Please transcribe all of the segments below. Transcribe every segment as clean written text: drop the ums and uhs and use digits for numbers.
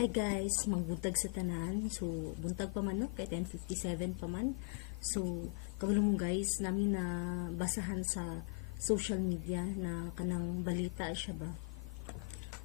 Hi guys, magbuntag sa tanan. So, buntag pa man no, kay 10:57 pa man. So, kabalo mo guys, namin na basahan sa social media na kanang balita siya ba.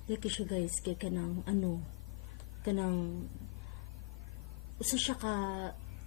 Like siya guys, kay kanang usa siya ka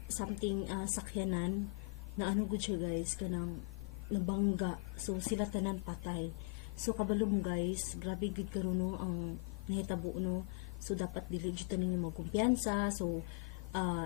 something sakyanan na ano gud siya guys, kanang nabangga. So, sila tanan patay. So, kabalo mo guys, grabe gud karon no ang nahitabo no. So dapat dili jud ninyo magkumpiyansa. So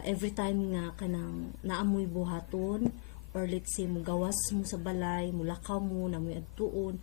every time nga kanang naamoy buhaton or let's say mugawas mo sa balay, mulakaw mo na may adtuon,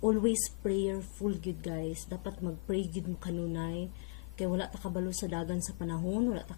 always prayerful gud guys. Dapat magpray gud mo kanunay kay wala ta kabalo sa dagan sa panahon, wala ta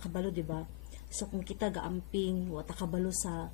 kabalo, di ba? So kung kita gaamping wala ta kabalo sa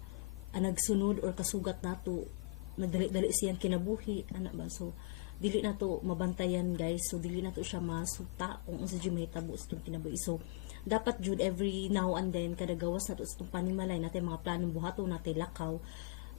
nagsunod or kasugat nato, nagdali-dali siyang kinabuhi ana ba. So dili na to mabantayan guys. So dili na to siya masuta kung unsa jud mahitabo sa itong kinabuhi. So dapat jud every now and then kada gawas na to sa itong panimalay natin, mga planong buhaton natin lakaw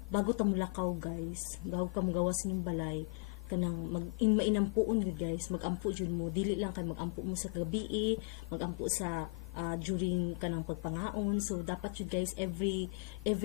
bago ta mulakaw guys, bago ka magawas ning balay kanang mainampuon gud guys, magampo jud mo. Dili lang kay magampo mo sa gabi, magampo sa during kanang pagpangaon. So dapat jud guys every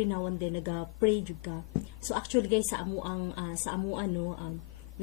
now and then naga-pray jud ka. So actually guys sa amuang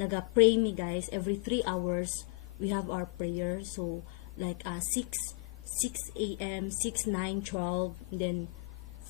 naga-pray me guys every 3 hours. We have our prayer. So like 6 a.m, 6, 9, 12, then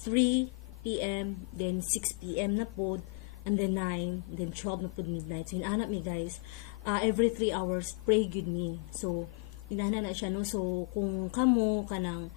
3 p.m, then 6 p.m na pod, and then 9, then 12 na pod midnight. So inaanap me guys every 3 hours pray good me. So inana na siya no. So kung kamo kanang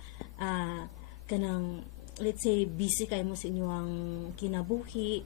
let's say busy kayo mo sa inyong kinabuhi,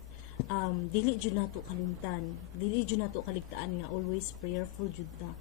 dili jud nato kalimtan, dili jud nato kaligtaan nga always prayerful jud ta.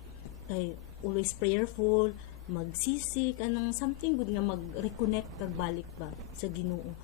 Kay always prayerful, magsisik anang something good nga mag-reconnect kag balik ba sa Ginoo.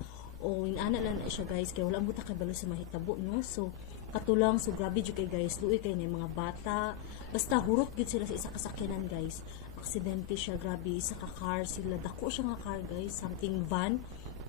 O inana lang na siya guys kay wala mo ta kabalo sa mahitabo no. So katulang, so grabe jud kay guys, luoy kay na mga bata, basta hurot gid sila sa isa ka sakyanan guys. Aksidente siya, grabe, isa ka car sila, dako siya nga car guys, something van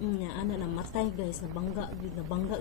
nya na matay guys, nabangga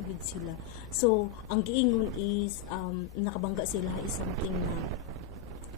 gud sila. So ang giingon is nakabangga sila is something na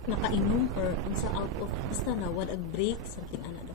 nakainom or unsa out of basta na wad ag break something ana daw.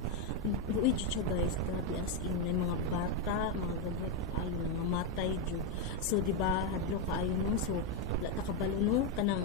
Luoy jud siya guys, grabe as in na mga bata, mga gamay ay nga matay jud. So di ba hadlo kaayo no. So wala ta kabalo no kanang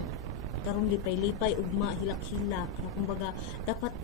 karong lipay-lipay ugma hilak-hilak. Kumbaga dapat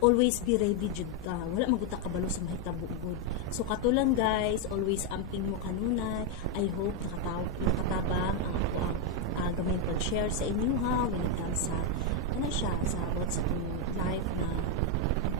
always be ready jud ka, wala maguta kabalo sa mahitabo gud. So katulang guys, always amping mo kanunay. I hope nakatabang ang ako ang gamay pag-share sa inyo ha when it comes sa siya sa what's itong life na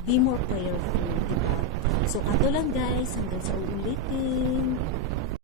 be more prayerful, diba? So katulang guys, hanggang sa uulitin.